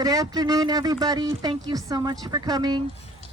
Good afternoon, everybody. Thank you so much for coming.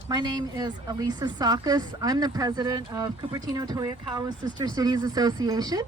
My name is Elisa Sakas. I'm the president of Cupertino-Toyokawa Sister Cities Association,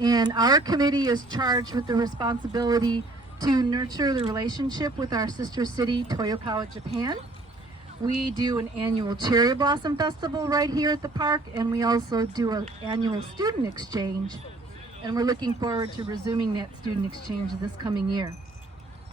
and our committee is charged with the responsibility to nurture the relationship with our sister city, Toyokawa, Japan. We do an annual Cherry Blossom Festival right here at the park, and we also do an annual student exchange, and we're looking forward to resuming that student exchange this coming year.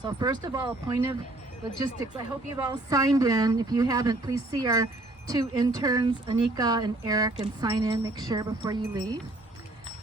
So first of all, a point of logistics. I hope you've all signed in. If you haven't, please see our two interns, Anika and Eric, and sign in, make sure before you leave.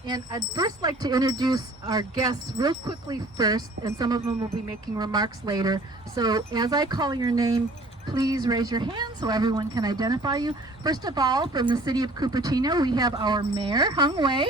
And I'd first like to introduce our guests real quickly first, and some of them will be making remarks later. So as I call your name, please raise your hand so everyone can identify you. First of all, from the city of Cupertino, we have our mayor, Hung Wei,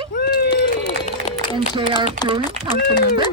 and J.R. Fruin, council member.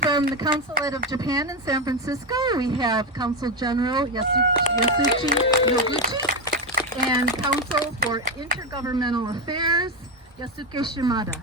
From the Consulate of Japan in San Francisco, we have Consul General Yasushi Noguchi and Council for Intergovernmental Affairs, Yasuke Shimada.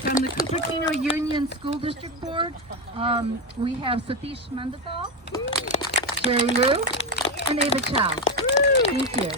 From the Cupertino Union School District Board, we have Satish Mandathal, Jerry Liu, and Ava Chow. Thank you.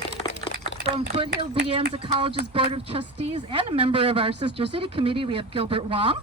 From Foothill De Anza College's Board of Trustees and a member of our Sister City Committee, we have Gilbert Wong.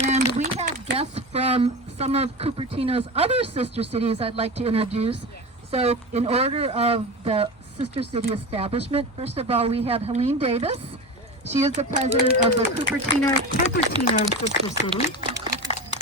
And we have guests from some of Cupertino's other sister cities I'd like to introduce. So in order of the sister city establishment, first of all, we have Helene Davis. She is the president of the Cupertino Sister City.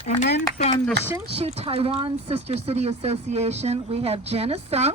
And then from the Hsinchu Taiwan Sister City Association, we have Janice Sung,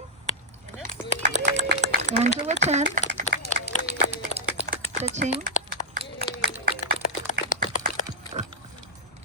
Angela Chen,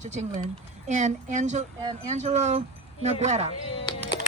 Ching Lin, and Angelo Noguera.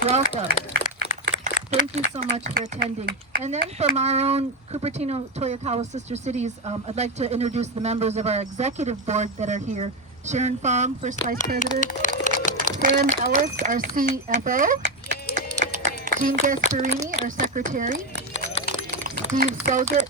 Welcome. Thank you so much for attending. And then from our own Cupertino-Toyokawa Sister Cities, I'd like to introduce the members of our executive board that are here. Sharon Fong, First Vice President. Fran Ellis, our CFO. Jean Gasparini, our Secretary. Steve Soget,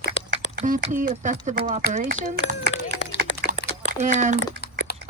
VP of Festival Operations. And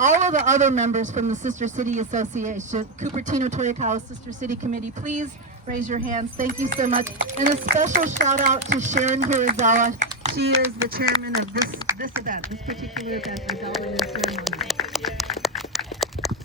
all of the other members from the Sister City Association, Cupertino-Toyokawa Sister City Committee, please raise your hands. Thank you so much. And a special shout out to Sharon Hirazawa. She is the chairman of this event, this particular event, the Bellman ceremony.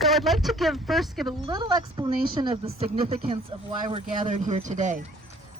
So I'd like to first give a little explanation of the significance of why we're gathered here today.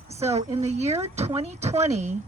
So in the year 2020,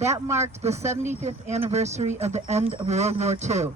that marked the 75th anniversary of the end of World War II.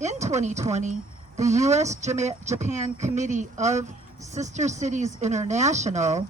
In 2020, the U.S.-Japan Committee of Sister Cities International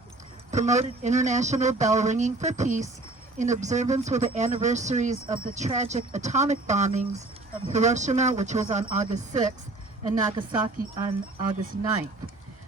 promoted International Bell Ringing for Peace in observance with the anniversaries of the tragic atomic bombings of Hiroshima, which was on August 6th, and Nagasaki on August 9th.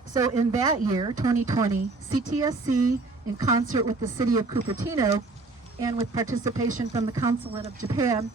So in that year, 2020, CTSC, in concert with the city of Cupertino and with participation from the Consulate of Japan,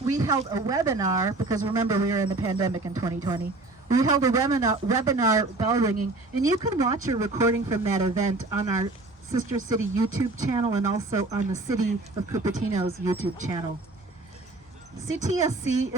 we held a webinar, because remember we were in the pandemic in 2020. We held a webinar bell ringing, and you can watch a recording from that event on our Sister City YouTube channel and also on the City of Cupertino's YouTube channel. CTSC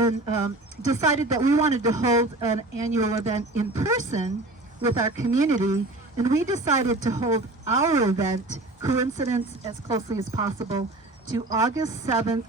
decided that we wanted to hold an annual event in person with our community, and we decided to hold our event, coincidence as closely as possible, to August 7th,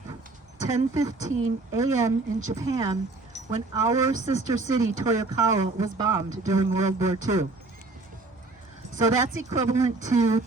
10:15 a.m. in Japan, when our sister city, Toyokawa, was bombed during World War II. So that's equivalent to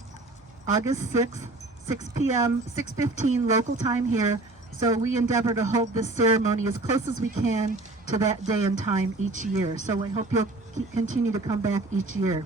August 6th, 6 p.m., 6:15 local time here. So we endeavor to hold this ceremony as close as we can to that day and time each year. So I hope you'll continue to come back each year.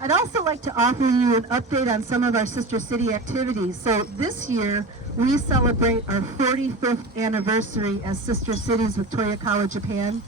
I'd also like to offer you an update on some of our sister city activities. So this year, we celebrate our 45th anniversary as sister cities with Toyokawa, Japan.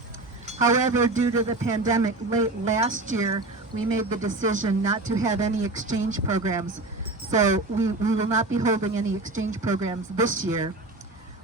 However, due to the pandemic late last year, we made the decision not to have any exchange programs. So we will not be holding any exchange programs this year.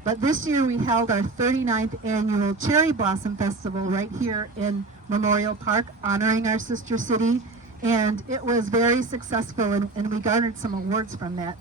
But this year we held our 39th annual Cherry Blossom Festival right here in Memorial Park, honoring our sister city. And it was very successful, and we garnered some awards from that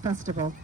festival.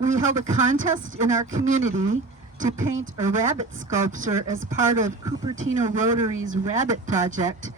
We held a contest in our community to paint a rabbit sculpture as part of Cupertino Rotary's Rabbit Project.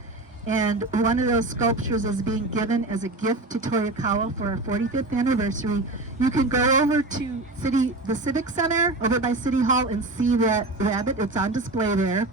And one of those sculptures is being given as a gift to Toyokawa for our 45th anniversary. You can go over to the Civic Center over by City Hall and see that rabbit. It's on display there.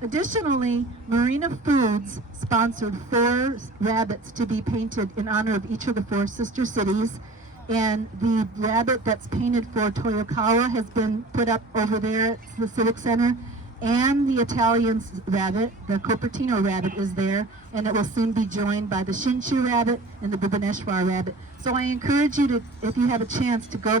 Additionally, Marina Foods sponsored 4 rabbits to be painted in honor of each of the 4 sister cities. And the rabbit that's painted for Toyokawa has been put up over there at the Civic Center. And the Italian rabbit, the Cupertino rabbit, is there, and it will soon be joined by the Shinshu rabbit and the Bhubaneswar rabbit. So I encourage you to, if you have a chance, to go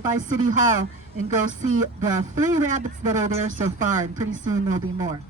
by City Hall and go see the 3 rabbits that are there so far, and pretty soon there'll be more,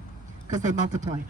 because they multiply.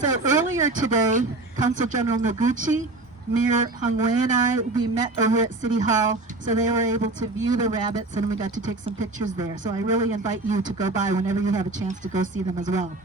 So earlier today, Council General Noguchi, Mayor Hungwei and I, we met over at City Hall, so they were able to view the rabbits and we got to take some pictures there. So I really invite you to go by whenever you have a chance to go see them as well.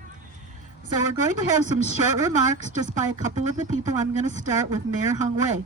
So we're going to have some short remarks just by a couple of the people. I'm going to start with Mayor Hungwei.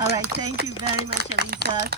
All right, thank you very much, Elisa.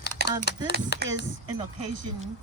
This is an occasion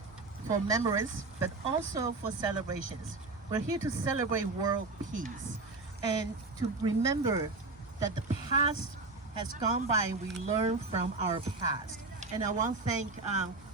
for memories, but also for celebrations. We're here to celebrate world peace and to remember that the past has gone by and we learn from our past. And I want to thank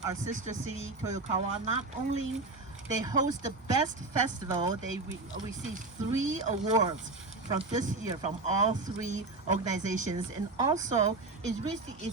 our sister city, Toyokawa. Not only they host the best festival, they received 3 awards from this year from all 3 organizations. And also, it's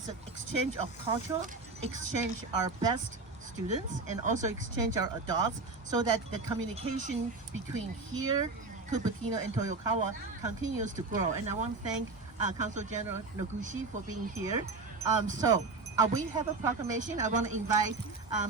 an exchange of culture, exchange our best students, and also exchange our adults, so that the communication between here, Cupertino and Toyokawa continues to grow. And I want to thank Council General Noguchi for being here. We have a proclamation. I want to invite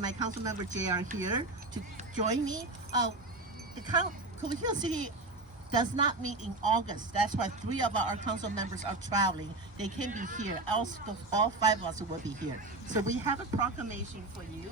my council member JR here to join me. Cupertino City does not meet in August. That's why 3 of our council members are traveling. They can be here, else all 5 of us will be here. So we have a proclamation for you.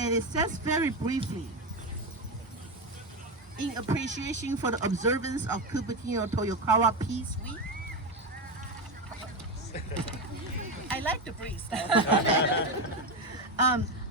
And it says very briefly, in appreciation for the observance of Cupertino-Toyokawa Peace Week. I like the breeze.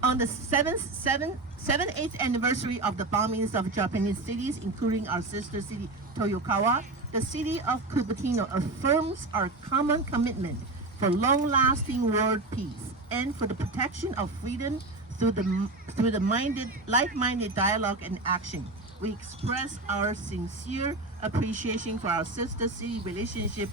On the 8th anniversary of the bombings of Japanese cities, including our sister city, Toyokawa, the city of Cupertino affirms our common commitment for long-lasting world peace and for the protection of freedom through the like-minded dialogue and action. We express our sincere appreciation for our sister city relationship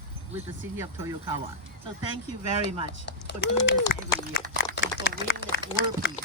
with the city of Toyokawa. So thank you very much for doing this every year and for bringing world peace.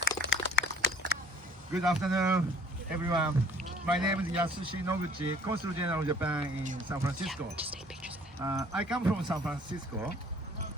Good afternoon, everyone. My name is Yasushi Noguchi, Consul General of Japan in San Francisco. I come from San Francisco.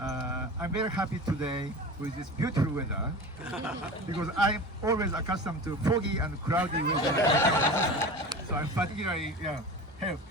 I'm very happy today with this beautiful weather because I'm always accustomed to foggy and cloudy weather. So I'm particularly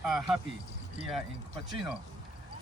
happy here in Cupertino.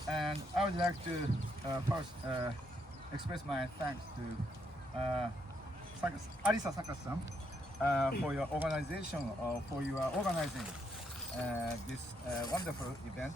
And I would like to first express my thanks to Arisa Sakas-san for your organization, for your organizing this wonderful event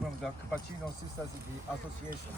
from the Cupertino Sister City Association.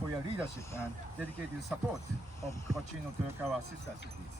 For your leadership and dedicated support of Cupertino-Toyokawa sister cities.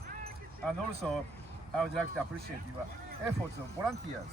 And also, I would like to appreciate your efforts of volunteers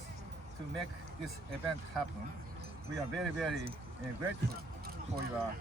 to make this event happen. We are very, very grateful for your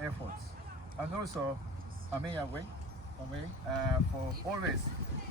efforts. And also, Mayor Wei for always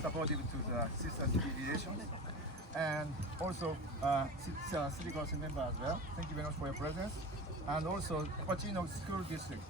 supportive to the sister city relations. And also, City Council member as well. Thank you very much for your presence. And also Cupertino School District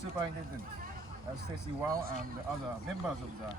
Superintendent Stacy Wao and other members of the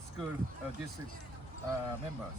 school district members,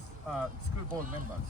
school board members.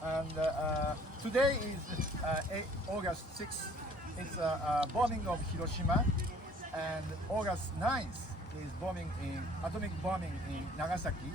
And today is August 6th. It's a bombing of Hiroshima, and August 9th is atomic bombing in Nagasaki,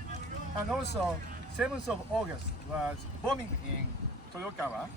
and also 7th of August was bombing in Toyokawa.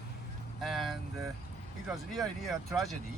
And it was really a tragedy.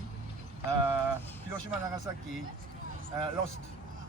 Hiroshima, Nagasaki lost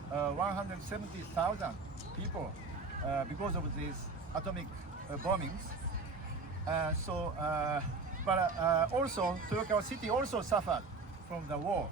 170,000 people because of these atomic bombings. So but also Toyokawa City also suffered from the war,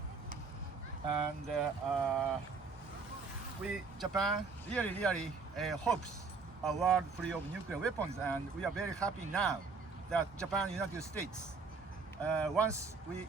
and Japan really hopes a world free of nuclear weapons, and we are very happy now that Japan and United States, once we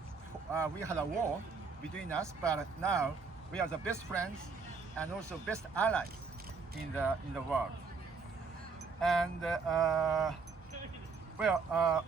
had a war between us, but now we are the best friends and also best allies in the world. And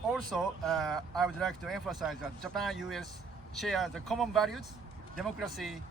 also I would like to emphasize that Japan and US share the common values: democracy,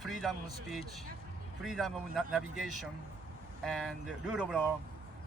freedom of speech, freedom of navigation, and rule of law.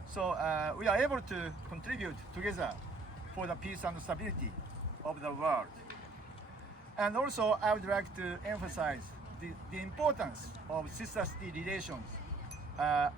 So we are able to contribute together for the peace and stability of the world. And also I would like to emphasize the importance of sister city relations.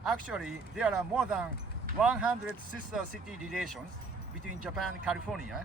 Actually, there are more than 100 sister city relations between Japan and California,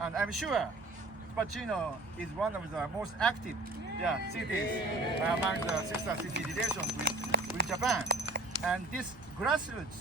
and I'm sure Cupertino is one of the most active cities among the sister city relations with Japan. And this grassroots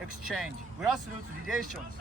exchange, grassroots relations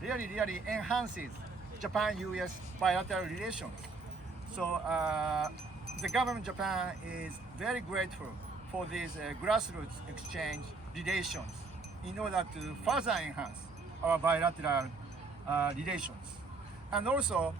really enhances Japan-US bilateral relations. So the government of Japan is very grateful for these grassroots exchange relations in order to further enhance our bilateral relations. And also,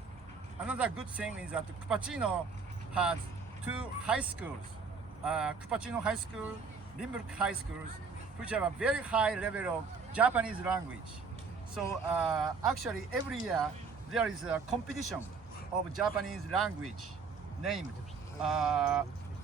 another good thing is that Cupertino has two high schools, Cupertino High School, Limburg High Schools, which have a very high level of Japanese language. So actually every year there is a competition of Japanese language named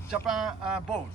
Japan Bowl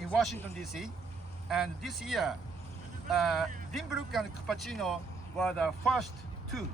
in Washington DC, and this year Limburg and Cupertino were the first two,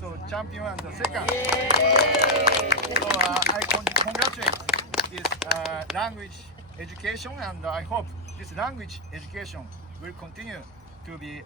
so champion and the second. So I congratulate this language education, and I hope this language education will continue to be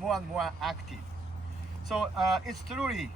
more and more active. So it's truly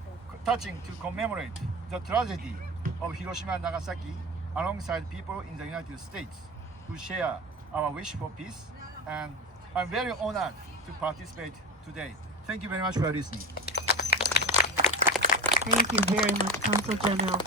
touching to commemorate the tragedy of Hiroshima and Nagasaki alongside people in the United States who share our wish for peace, and I'm very honored to participate today. Thank you very much for listening. Thank you very much, Consul General.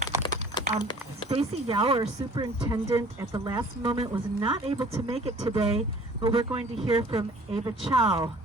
Stacy Yao, our superintendent, at the last moment was not able to make it today, but we're going to hear from Ava Chow.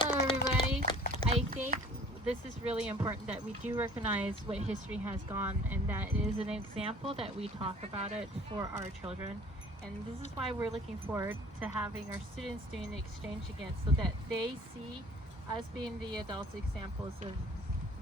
Hello, everybody. I think this is really important that we do recognize what history has gone, and that it is an example that we talk about it for our children. And this is why we're looking forward to having our students doing the exchange again, so that they see us being the adults examples of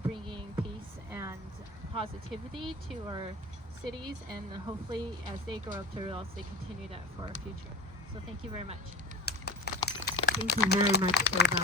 bringing peace and positivity to our cities, and hopefully as they grow up to adults, they continue that for our future. So thank you very much. Thank you very much, Ava.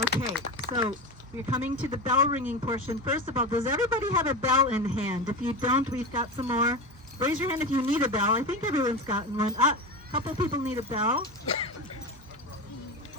Okay, so we're coming to the bell ringing portion. First of all, does everybody have a bell in hand? If you don't, we've got some more. Raise your hand if you need a bell. I think everyone's gotten one. A couple people need a bell.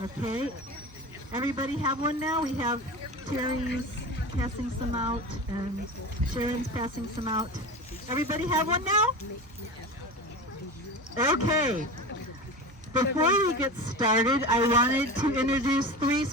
Okay. Everybody have one now? We have Terry's passing some out, and Sharon's passing some out. Everybody have one now? Okay. Before we get started, I wanted to introduce three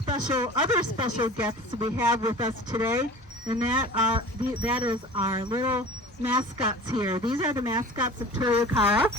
other special guests we have with us today, and that is our little mascots here. These are the mascots of Toyokawa.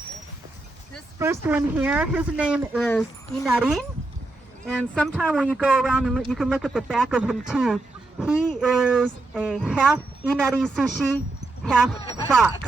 This first one here, his name is Inarin, and sometime when you go around and you can look at the back of him too. He is a half Inari Sushi, half fox.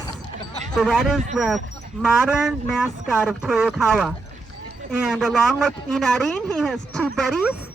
So that is the modern mascot of Toyokawa. And along with Inarin, he has two buddies.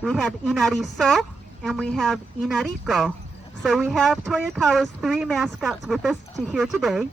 We have Inariso and we have Inariko. So we have Toyokawa's three mascots with us here today.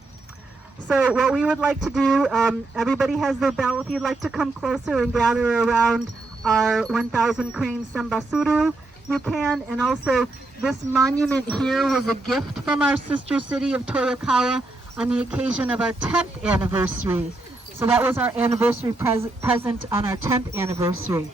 So what we would like to do, everybody has their bell. If you'd like to come closer and gather around our 1,000 crane Sambasuru, you can. And also, this monument here was a gift from our sister city of Toyokawa on the occasion of our 10th anniversary. So that was our anniversary present on our 10th anniversary.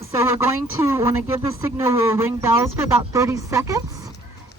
So we're going to, when I give the signal, we'll ring bells for about 30 seconds.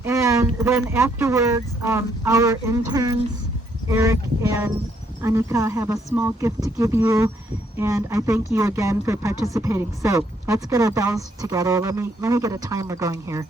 And then afterwards, our interns, Eric and Anika have a small gift to give you, and I thank you again for participating. So let's get our bells together. Let me get a timer going here.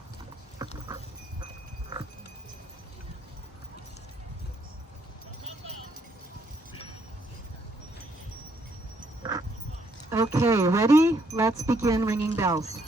Okay, ready? Let's begin ringing bells.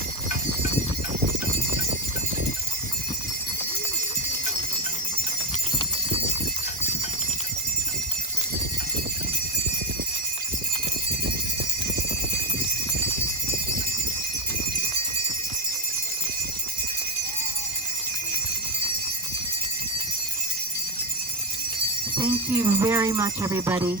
Thank you very much, everybody.